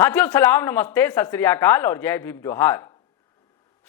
साथियों सलाम, नमस्ते, सत श्री अकाल और जय भीम जोहार।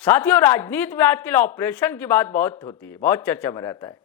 साथियों राजनीति में आजकल ऑपरेशन की बात बहुत होती है, बहुत चर्चा में रहता है।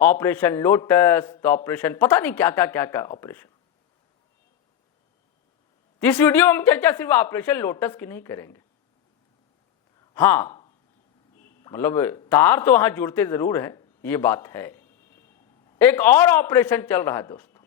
ऑपरेशन लोटस, तो ऑपरेशन पता नहीं क्या क्या ऑपरेशन। इस वीडियो में हम चर्चा सिर्फ ऑपरेशन लोटस की नहीं करेंगे। हाँ, मतलब तार तो वहां जुड़ते जरूर हैं, ये बात है। एक और ऑपरेशन चल रहा है दोस्तों,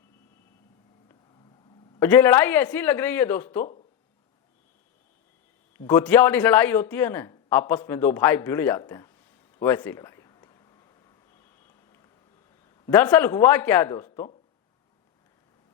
ये लड़ाई ऐसी लग रही है दोस्तों, गोतिया वाली लड़ाई होती है ना, आपस में दो भाई भिड़ जाते हैं, वैसी लड़ाई होती है। दरअसल हुआ क्या है दोस्तों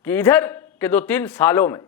कि इधर के 2-3 सालों में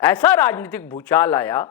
ऐसा राजनीतिक भूचाल आया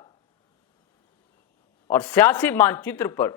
और सियासी मानचित्र पर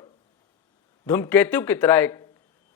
धूमकेतु की तरह एक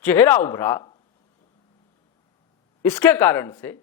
चेहरा उभरा। इसके कारण से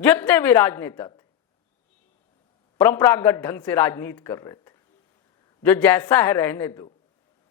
जितने भी राजनेता थे, परंपरागत ढंग से राजनीति कर रहे थे, जो जैसा है रहने दो,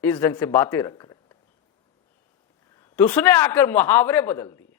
इस ढंग से बातें रख रहे थे, तो उसने आकर मुहावरे बदल दिए,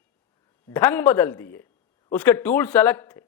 ढंग बदल दिए, उसके टूल्स अलग थे।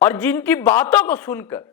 और जिनकी बातों को सुनकर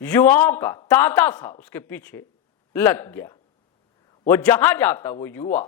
युवाओं का तांता सा उसके पीछे लग गया। वो जहां जाता वो युवा,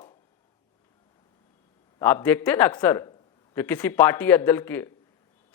आप देखते हैं ना अक्सर जो किसी पार्टी या दल की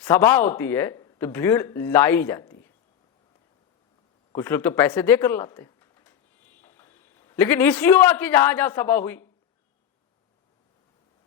सभा होती है तो भीड़ लाई जाती है। कुछ लोग तो पैसे देकर लाते हैं, लेकिन इस युवा की जहां जहां सभा हुई,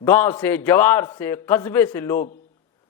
गांव से, जवार से, कस्बे से लोग,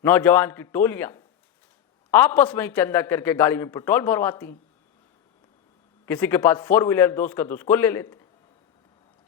नौजवान की टोलियां आपस में ही चंदा करके गाड़ी में पेट्रोल भरवाती हैं। किसी के पास 4 व्हीलर दोस्त का तो उसको ले लेते हैं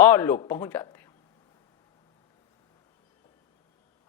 और लोग पहुंच जाते हैं।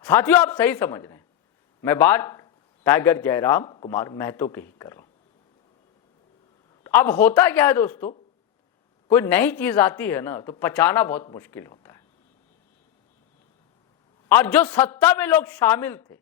साथियों आप सही समझ रहे हैं, मैं बात टाइगर जयराम कुमार महतो की ही कर रहा हूं। अब होता क्या है दोस्तों, कोई नई चीज आती है ना तो पचाना बहुत मुश्किल होता है। और जो सत्ता में लोग शामिल थे,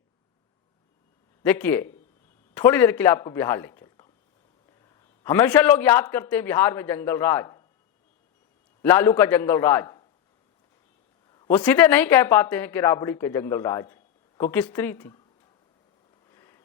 देखिए थोड़ी देर के लिए आपको बिहार ले चलता हूं। हमेशा लोग याद करते हैं बिहार में जंगल राज, लालू का जंगल राज। वो सीधे नहीं कह पाते हैं कि राबड़ी के जंगल राज को किस स्त्री थी,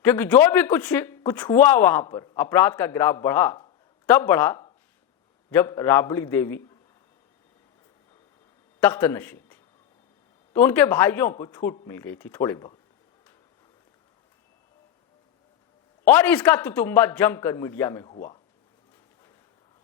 क्योंकि जो भी कुछ हुआ वहां पर, अपराध का ग्राफ बढ़ा, तब बढ़ा जब राबड़ी देवी तख्त नशीं थी, तो उनके भाइयों को छूट मिल गई थी थोड़ी बहुत, और इसका तुतुम्बा जमकर मीडिया में हुआ।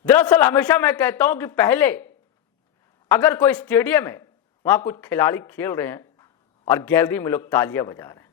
दरअसल हमेशा मैं कहता हूं कि पहले अगर कोई स्टेडियम है, वहां कुछ खिलाड़ी खेल रहे हैं और गैलरी में लोग तालियां बजा रहे हैं,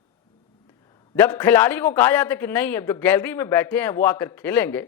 जब खिलाड़ी को कहा जाता है कि नहीं, अब जो गैलरी में बैठे हैं वो आकर खेलेंगे,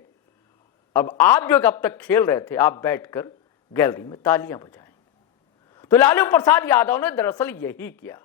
अब आप जो अब तक खेल रहे थे आप बैठकर गैलरी में तालियां बजाएंगे। तो लालू प्रसाद यादव ने दरअसल यही किया।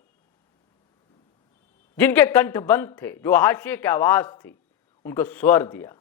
जिनके कंठ बंद थे, जो हाशिए की आवाज थी, उनको स्वर दिया।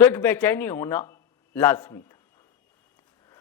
तो एक बेचैनी होना लाजमी था।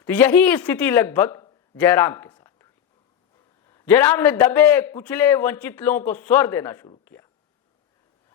तो यही स्थिति लगभग जयराम के साथ हुई। जयराम ने दबे कुचले वंचित लोगों को स्वर देना शुरू किया।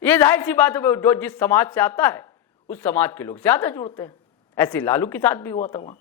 यह जाहिर सी बात है, जो जिस समाज से आता है उस समाज के लोग ज्यादा जुड़ते हैं। ऐसे लालू के साथ भी हुआ था वहां,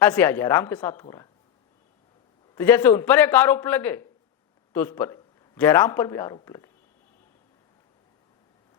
ऐसे आज जयराम के साथ हो रहा है। तो जैसे उन पर एक आरोप लगे तो उस पर जयराम पर भी आरोप लगे।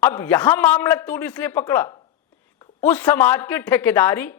अब यहां मामला तूल इसलिए पकड़ा, उस समाज की ठेकेदारी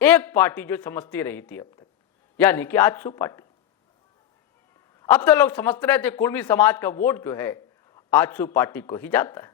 एक पार्टी जो समझती रही थी अब तक, यानी कि आजसू पार्टी। अब तो लोग समझते रहे थे कुर्मी समाज का वोट जो है आजसू पार्टी को ही जाता है,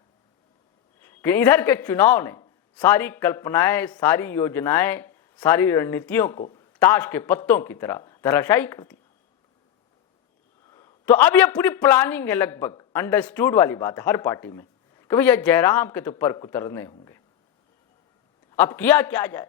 कि इधर के चुनाव ने सारी कल्पनाएं, सारी योजनाएं, सारी रणनीतियों को ताश के पत्तों की तरह धराशायी कर दिया। तो अब यह पूरी प्लानिंग है, लगभग अंडरस्टूड वाली बात है हर पार्टी में, कि भैया जयराम के तो पर कुतरने होंगे। अब किया क्या जाए,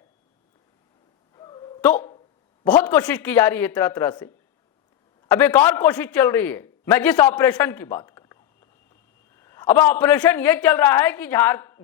तो बहुत कोशिश की जा रही है तरह तरह से। अब एक और कोशिश चल रही है, मैं जिस ऑपरेशन की बात कर रहा हूं, अब ऑपरेशन यह चल रहा है कि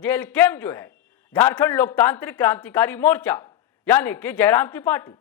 जेल कैम्प जो है झारखंड लोकतांत्रिक क्रांतिकारी मोर्चा, यानी कि जयराम की पार्टी,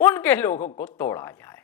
उनके लोगों को तोड़ा जाए।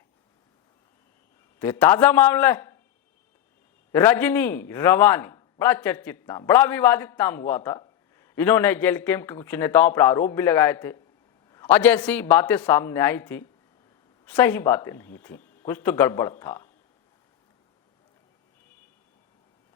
तो ये ताजा मामला है। रजनी रवानी, बड़ा चर्चित नाम, बड़ा विवादित नाम हुआ था। इन्होंने जेल कैम्प के कुछ नेताओं पर आरोप भी लगाए थे, और जैसी बातें सामने आई थी, सही बातें नहीं थी, कुछ तो गड़बड़ था।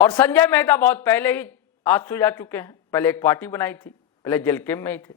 और संजय मेहता बहुत पहले ही आज सुलझा चुके हैं। पहले एक पार्टी बनाई थी, पहले जेल कैंप में ही थे,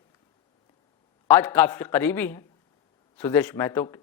आज काफी करीबी हैं सुदेश महतो के।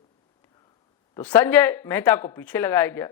तो संजय मेहता को पीछे लगाया गया,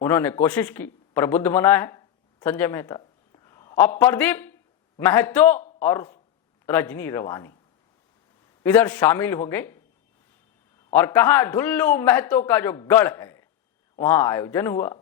उन्होंने कोशिश की, प्रबुद्ध बना है संजय मेहता। और प्रदीप महतो और रजनी रवानी इधर शामिल हो गए और कहा ढुल्लू महतो का जो गढ़ है वहां आयोजन हुआ,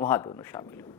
वहां दोनों शामिल हुए।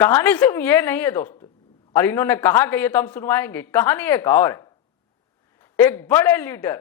कहानी सिर्फ ये नहीं है दोस्तों, और इन्होंने कहा कि ये तो हम सुनवाएंगे, कहानी एक और है। एक बड़े लीडर,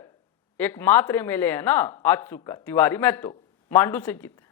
एक मात्र मेले हैं ना आजसू का, तिवारी महतो, मांडू से जीते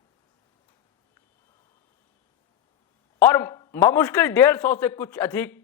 और बमुश्किल 150 से कुछ अधिक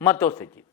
मतों से जीते।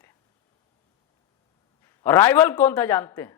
राइवल कौन था जानते हैं?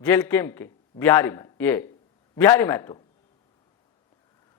जेल कैंप के बिहारी महतो।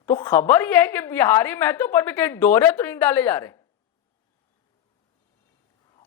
तो खबर यह है कि बिहारी महतो पर भी कहीं डोरे तो नहीं डाले जा रहे,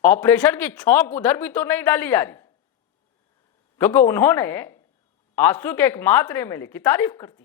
ऑपरेशन की छौंक उधर भी तो नहीं डाली जा रही, क्योंकि उन्होंने आंसू के एकमात्र एमएलए की तारीफ कर दी।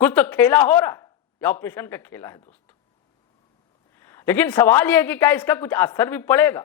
कुछ तो खेला हो रहा है, या ऑपरेशन का खेला है दोस्तों। लेकिन सवाल यह है कि क्या इसका कुछ असर भी पड़ेगा?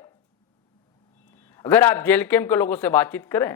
अगर आप जेल कैंप के लोगों से बातचीत करें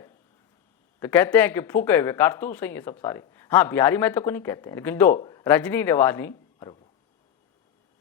तो कहते हैं कि फूके हुए कारतूस हैं ये सब सारे। हाँ, बिहारी महतो को नहीं कहते हैं, लेकिन दो रजनी रवानी और वो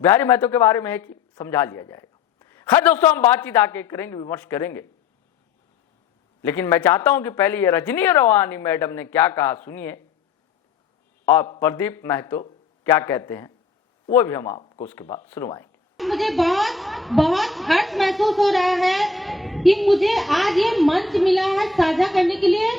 बिहारी महतो के बारे में है कि समझा लिया जाएगा। खैर दोस्तों, हम बातचीत आके करेंगे, विमर्श करेंगे, लेकिन मैं चाहता हूं कि पहले ये रजनी रवानी मैडम ने क्या कहा सुनिए, और प्रदीप महतो क्या कहते हैं वो भी हम आपको उसके बाद सुनवाएंगे। मुझे बहुत हर्ष महसूस हो रहा है कि मुझे आज ये मंच मिला है साझा करने के लिए,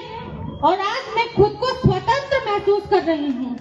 और आज मैं खुद को स्वतंत्र महसूस कर रही हूँ।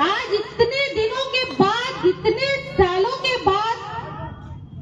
आज इतने दिनों के बाद, इतने सालों के बाद,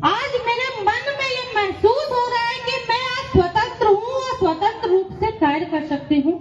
आज मेरे मन में ये महसूस हो रहा है कि मैं आज स्वतंत्र हूँ और स्वतंत्र रूप से कार्य कर सकती हूँ।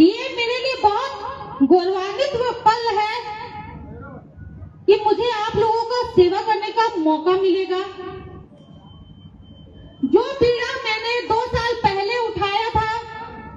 ये मेरे लिए बहुत गौरवान्वित पल है कि मुझे आप लोगों का सेवा करने का मौका मिलेगा। जो पीड़ा मैंने 2 साल पहले उठाया था,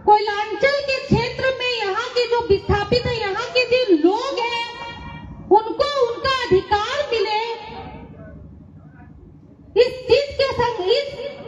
कोयलांचल के क्षेत्र में यहाँ के जो विस्थापित है, यहाँ के जो लोग हैं, उनको उनका अधिकार मिले, इस चीज के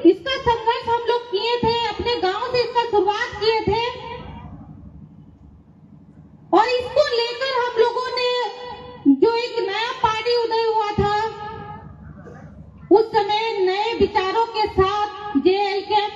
इसका संघर्ष हम लोग किए थे, अपने गांव से इसका शुरुआत किए थे, और इसको लेकर हम लोगों ने जो एक नया पार्टी उदय हुआ था, उस समय नए विचारों के साथ जेल कैंप,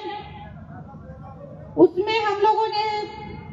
उसमें हम लोगों ने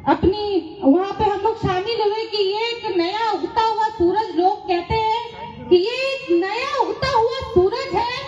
अपनी वहां पे हम लोग शामिल हुए कि ये एक नया उगता हुआ सूरज, लोग कहते हैं कि ये एक नया उगता हुआ सूरज है,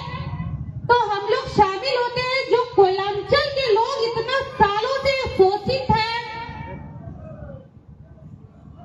तो हम लोग शामिल होते हैं। जो कोयलांचल के लोग इतना सालों से शोषित हैं,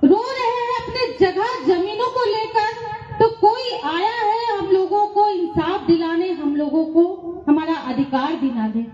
रो रहे हैं अपने जगह जमीनों को लेकर, तो कोई आया है हम लोगों को इंसाफ दिलाने, हम लोगों को हमारा अधिकार दिलाने।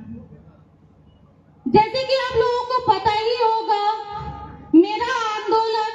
जैसे कि आप लोगों को पता ही होगा, मेरा आंदोलन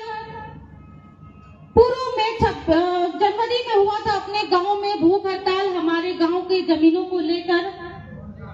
पूर्व में जनवरी में हुआ था अपने गांव में, भूख हड़ताल हमारे गांव की जमीनों को लेकर,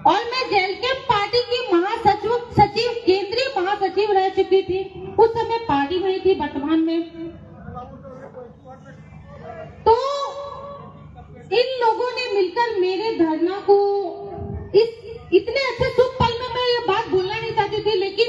और मैं जेल कैंप पार्टी की सचिव, केंद्रीय महासचिव रह चुकी थी। उस समय पार्टी में थी, वर्तमान में। तो इन लोगों ने मिलकर मेरे धरना को इतने अच्छे शुभ पल में, मैं ये बात बोलना नहीं चाहती थी, लेकिन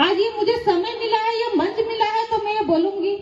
आज ये मुझे समय मिला है, ये मंच मिला है, तो मैं ये बोलूंगी।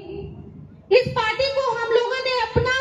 इस पार्टी को हम लोगों ने अपना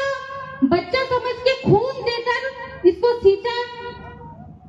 बच्चा समझ के खून देकर इसको सींचा,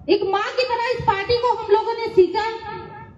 एक माँ की तरह इस पार्टी को हम लोगों ने सींचा,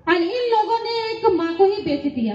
और इन लोगों ने एक माँ को ही बेच दिया।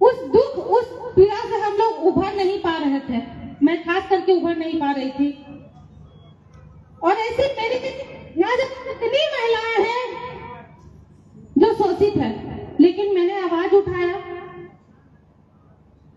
उस दुख, उस पीड़ा से हम लोग उभर नहीं पा रहे थे, मैं खास करके उभर नहीं पा रही थी। और ऐसे मेरी यहाँ कितनी महिलाएं हैं जो शोषित है, लेकिन मैंने आवाज उठाया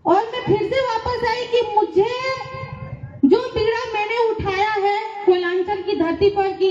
और मैं फिर से वापस आई कि मुझे जो पीड़ा मैंने उठाया है कोयलांचल की धरती पर, कि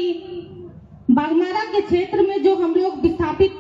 बागमारा के क्षेत्र में जो हम लोग विस्थापित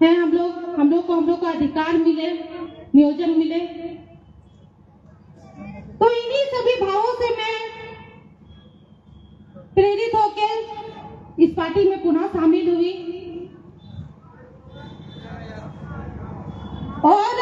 हैं, हम लोग को अधिकार मिले, नियोजन मिले, तो इन्हीं सभी भावों से मैं प्रेरित होकर इस पार्टी में पुनः शामिल हुई और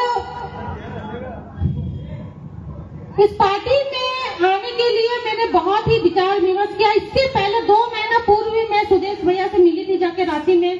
इस पार्टी में आने के लिए मैंने बहुत ही विचार विमर्श किया। इससे पहले 2 महीना पूर्व भी मैं सुदेश भैया से मिली थी जाके रांची में,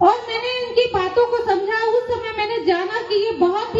और मैंने इनकी बातों को समझा। उस समय मैंने जाना कि ये बहुत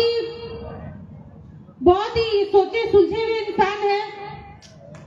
ही सोचे सुलझे हुए इंसान है।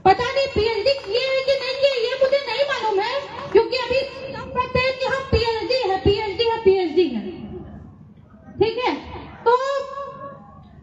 पता नहीं पीएचडी किए हैं कि नहीं किए, ये मुझे नहीं मालूम है, क्योंकि अभी सब कहते हैं कि हम पीएचडी है। ठीक है, तो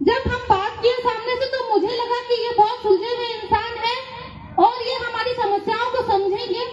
जब हम बात किए सामने से तो मुझे लगा कि ये बहुत सुलझे हुए इंसान है और ये हमारी समस्याओं को समझेंगे,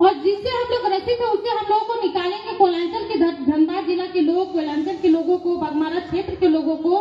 और जिससे हम लोग ग्रसित है उससे हम लोगों को निकालेंगे। कोयलांचल के धनबाद जिला के लोग, कोयलांचल के लोगों को, बागमारा क्षेत्र के लोगों को,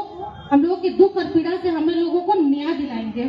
हम लोगों के दुख और पीड़ा से हम लोगों को न्याय दिलाएंगे।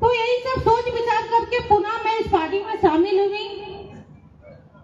तो यही सब सोच विचार करके पुनः मैं इस पार्टी में शामिल हुई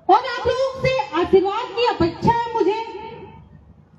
और आप लोगों से आशीर्वाद की अपेक्षा है मुझे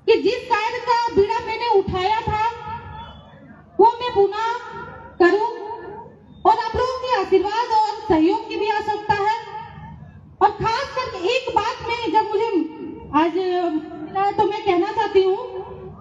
कि जिस कार्य का बीड़ा मैंने उठाया था वो मैं पुनः करूं, और आप लोगों के आशीर्वाद और सहयोग की भी आवश्यकता है। और खास करके एक बात में जब मुझे आज मिला है तो मैं कहना चाहती हूँ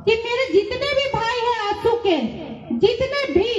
कि मेरे जितने भी भाई हैं आंसू के, जितने भी,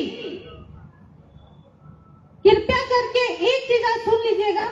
कृपया करके एक चीज आप सुन लीजिएगा,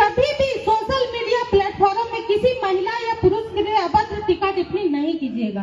कभी भी सोशल मीडिया प्लेटफॉर्म में किसी महिला या पुरुष के लिए अभद्र टीका टिप्पणी नहीं कीजिएगा।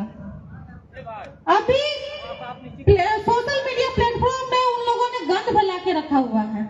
अभी सोशल मीडिया प्लेटफॉर्म में उन लोगों ने गंद फैला के रखा हुआ है।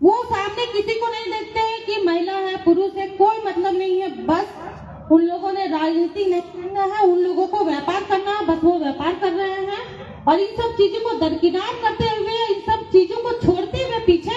वो सामने किसी को नहीं देखते हैं कि महिला है पुरुष है, कोई मतलब नहीं है। बस उन लोगों ने राजनीति नहीं करना है, उन लोगों को व्यापार करना है, बस वो व्यापार कर रहे हैं। और इन सब चीजों को दरकिनार करते हुए, इन सब चीजों को छोड़ते हुए पीछे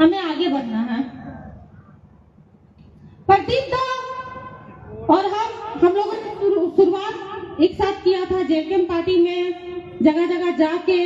हमें आगे बढ़ना है। प्रदीप दा और हम लोगों ने शुरुआत एक साथ किया था जेकेएम पार्टी में, जगह जगह जाके,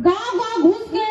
गांव घुस के,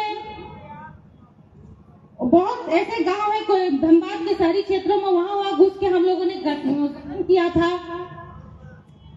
बहुत ऐसे गांव है कोई धनबाद के शहरी क्षेत्रों में, वहां घुस के हम लोगों ने गठन किया था।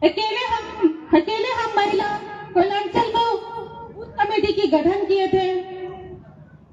अकेले हम महिला कोयलांचल को बूथ कमेटी की गठन किए थे।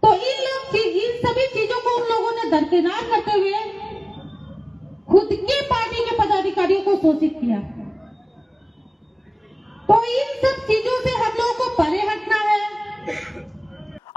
तो इन सभी चीजों को उन लोगों ने दरकिनार करते हुए खुद के पार्टी के पदाधिकारियों को शोषित किया। तो इन सब चीजों से हम लोगों को परे हटना है।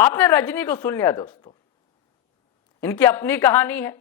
आपने रजनी को सुन लिया दोस्तों, इनकी अपनी कहानी है।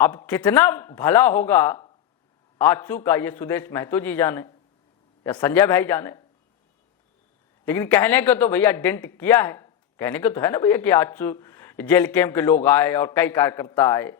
अब कितना भला होगा आजसू का ये सुदेश महतो जी जाने या संजय भाई जाने, लेकिन कहने को तो भैया डेंट किया है, कहने को तो है ना भैया कि आजसू जेल कैंप के लोग आए और कई कार्यकर्ता आए,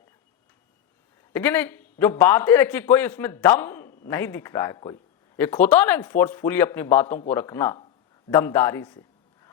लेकिन जो बातें रखी कोई उसमें दम नहीं दिख रहा है। कोई एक होता ना फोर्सफुली अपनी बातों को रखना दमदारी से।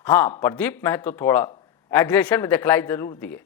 हाँ, प्रदीप महतो थोड़ा एग्रेशन में दिखलाई जरूर दिए।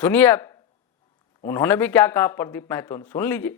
सुनिए अब उन्होंने भी क्या कहा प्रदीप महतो ने, सुन लीजिए,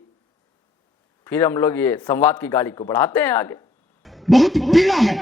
फिर हम लोग ये संवाद की गाड़ी को बढ़ाते हैं आगे। बहुत पीड़ा है,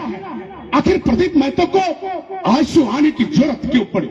आखिर प्रदीप महतो को आंसू आने की जरूरत क्यों पड़ी?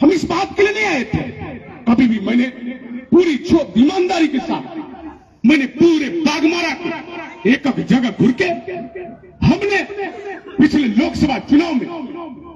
हम इस बात के लिए नहीं आए थे। कभी भी मैंने पूरी ईमानदारी के साथ मैंने पूरे बागमारा को एक एक जगह घुर के, हमने पिछले लोकसभा चुनाव में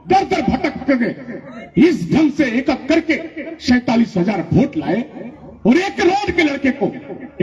दर दर भटक करके इस ढंग से एक एक करके 47,000 वोट लाए और एक रोड के लड़के को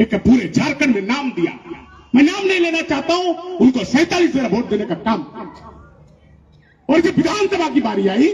एक पूरे झारखंड में नाम दिया। मैं नाम नहीं लेना चाहता हूं, उनको 47,000 वोट देने का काम। और जब विधानसभा की बारी आई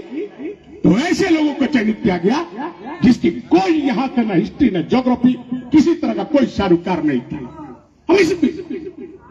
तो ऐसे लोगों को चयनित किया गया जिसकी कोई यहां का न हिस्ट्री न ज्योग्राफी, किसी तरह का कोई सारूकार नहीं था। हम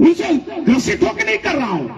उनसे ग्रसित होकर नहीं कर रहा हूं,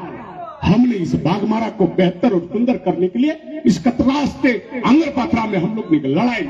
हमने इस बागमारा को बेहतर और सुंदर करने के लिए इस कतरास के आंगरपात्रा में हम लोग ने लड़ाई।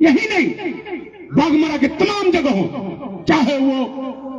यही नहीं, बागमारा के तमाम जगहों, चाहे वो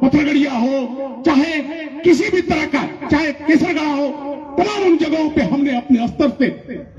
पथरगढ़िया हो, चाहे किसी भी तरह का, चाहे केसरगढ़ा हो, तमाम उन जगहों पे हमने अपने स्तर से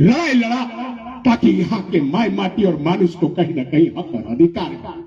लड़ाई लड़ा ताकि यहाँ के माई माटी और मानुष को कहीं ना कहीं हक और अधिकार है।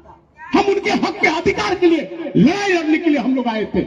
हम उनके हक के अधिकार के लिए लड़ाई लड़ने के लिए हम लोग आए थे।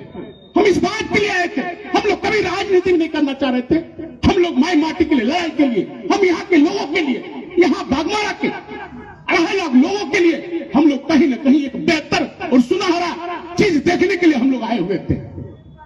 हम इस बात के लिए आए थे, हम लोग कभी राजनीति नहीं करना चाह रहे थे। हम लोग माई माटी के लिए लड़ाई के लिए, हम यहाँ के लोगों के लिए, यहाँ बागमारा के 2.5 लाख लोगों के लिए हम लोग कहीं ना कहीं एक बेहतर और सुनहरा चीज देखने के लिए हम लोग आए हुए थे।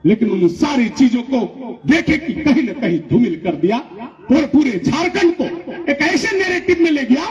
लेकिन उन सारी चीजों को देखे कि कहीं न कहीं धूमिल कर दिया और पूरे झारखंड को एक ऐसे नैरेटिव में ले गया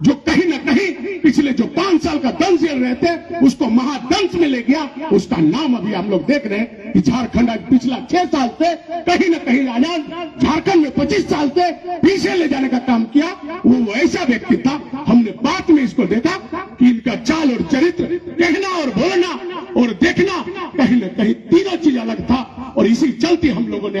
जो कहीं न कहीं पिछले जो 5 साल का दंश झेल रहे थे उसको महादंश में ले गया। उसका नाम अभी हम लोग देख रहे हैं कि झारखंड आज पिछला 6 साल से कहीं न कहीं आजाद झारखंड में 25 साल से पीछे ले जाने का काम किया। वो ऐसा व्यक्ति था, हमने बाद में इसको देखा कि इनका चाल और चरित्र, कहना और बोलना और देखना कहीं न कहीं तीनों चीज अलग था। और इसी चलते हम लोगों ने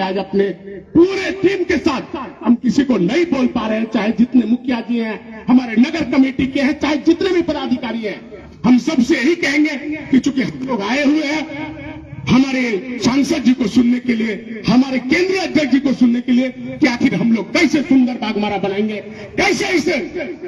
आज अपने पूरे टीम के साथ, हम किसी को नहीं बोल पा रहे हैं, चाहे जितने मुखिया जी हैं, हमारे नगर कमेटी के हैं, चाहे जितने भी पदाधिकारी हैं, हम सबसे यही कहेंगे कि चूंकि हम लोग आए हुए हैं हमारे सांसद जी को सुनने के लिए, हमारे केंद्रीय अध्यक्ष जी को सुनने के लिए कि आखिर हम लोग कैसे सुंदर बागमारा बनाएंगे, कैसे इसे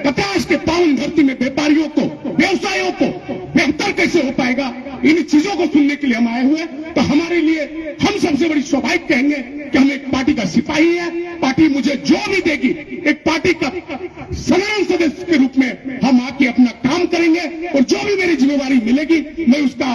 कपास के पावन धरती में व्यापारियों को, व्यवसायों को बेहतर कैसे हो पाएगा, इन चीजों को सुनने के लिए हम आए हुए। तो हमारे लिए हम सबसे बड़ी सौभाग्य कहेंगे कि हम एक पार्टी का सिपाही है, पार्टी मुझे जो भी देगी एक पार्टी का साधारण सदस्य के रूप में हम आके अपना काम करेंगे और जो भी मेरी जिम्मेवारी मिलेगी मैं उसका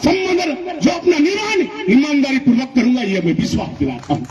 संबंध जो अपना निर्वहन ईमानदारी पूर्वक करूंगा, ये मैं विश्वास दिलाता हूं।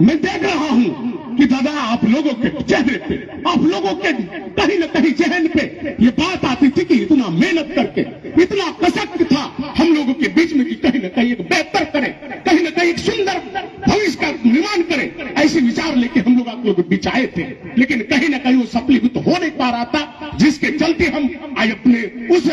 मैं देख रहा हूं कि दादा आप लोगों के चेहरे पे, आप लोगों के कहीं न कहीं चेहरे पे ये बात आती थी कि इतना मेहनत करके, इतना कसक था हम लोगों के बीच में कि कहीं न कहीं एक बेहतर करें, कहीं न कहीं एक सुंदर भविष्य का निर्माण करें, ऐसे विचार लेके हम लोग आप लोग बीच आए थे। लेकिन कहीं न कहीं वो सफलीभूत हो नहीं पा रहा था, जिसके चलते हम आज अपने उस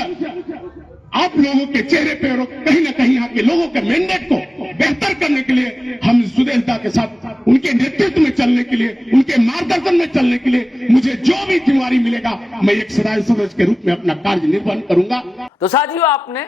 आप लोगों के चेहरे पे और कहीं न कहीं यहाँ के लोगों के मैंडेट को बेहतर करने के लिए हम सुदेशदा के साथ उनके नेतृत्व में चलने के लिए, उनके मार्गदर्शन में चलने के लिए मुझे जो भी जिम्मेवारी मिलेगा मैं एक सदस्य के रूप में अपना कार्य निर्वहन करूंगा। तो साथियों, आपने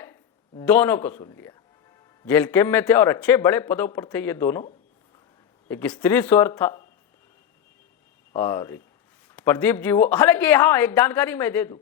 दोनों को सुन लिया, जेल कैंप में थे और अच्छे बड़े पदों पर थे ये दोनों। एक स्त्री स्वर था और प्रदीप जी, वो हालांकि यहाँ एक जानकारी मैं दे दूं,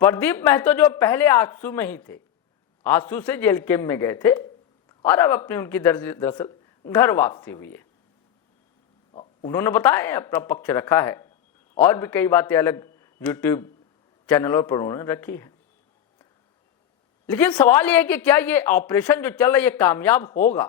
प्रदीप महतो जो पहले आजसू में ही थे, आजसू से जेल कैंप में गए थे और अब अपनी उनकी दरअसल घर वापसी हुई है। उन्होंने बताया अपना पक्ष रखा है और भी कई बातें अलग यूट्यूब चैनलों पर उन्होंने रखी है। लेकिन सवाल यह है कि क्या ये ऑपरेशन जो चल रहा है ये कामयाब होगा,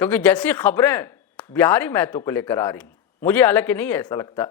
क्योंकि जैसी खबरें बिहारी महतो को लेकर आ रही हैं, मुझे हालांकि नहीं ऐसा लगता।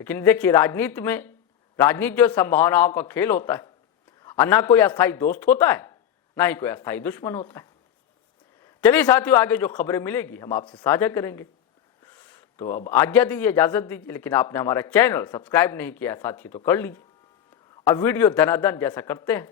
लेकिन देखिए, राजनीति जो संभावनाओं का खेल होता है, और ना कोई अस्थायी दोस्त होता है ना ही कोई अस्थायी दुश्मन होता है। चलिए साथियों, आगे जो खबरें मिलेगी हम आपसे साझा करेंगे। तो अब आज्ञा दीजिए, इजाजत दीजिए। लेकिन आपने हमारा चैनल सब्सक्राइब नहीं किया साथियों तो कर लीजिए। अब वीडियो धनाधन जैसा करते हैं,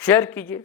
शेयर कीजिए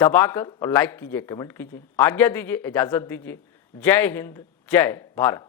दबाकर और लाइक कीजिए, कमेंट कीजिए। आज्ञा दीजिए, इजाजत दीजिए। जय हिंद, जय भारत।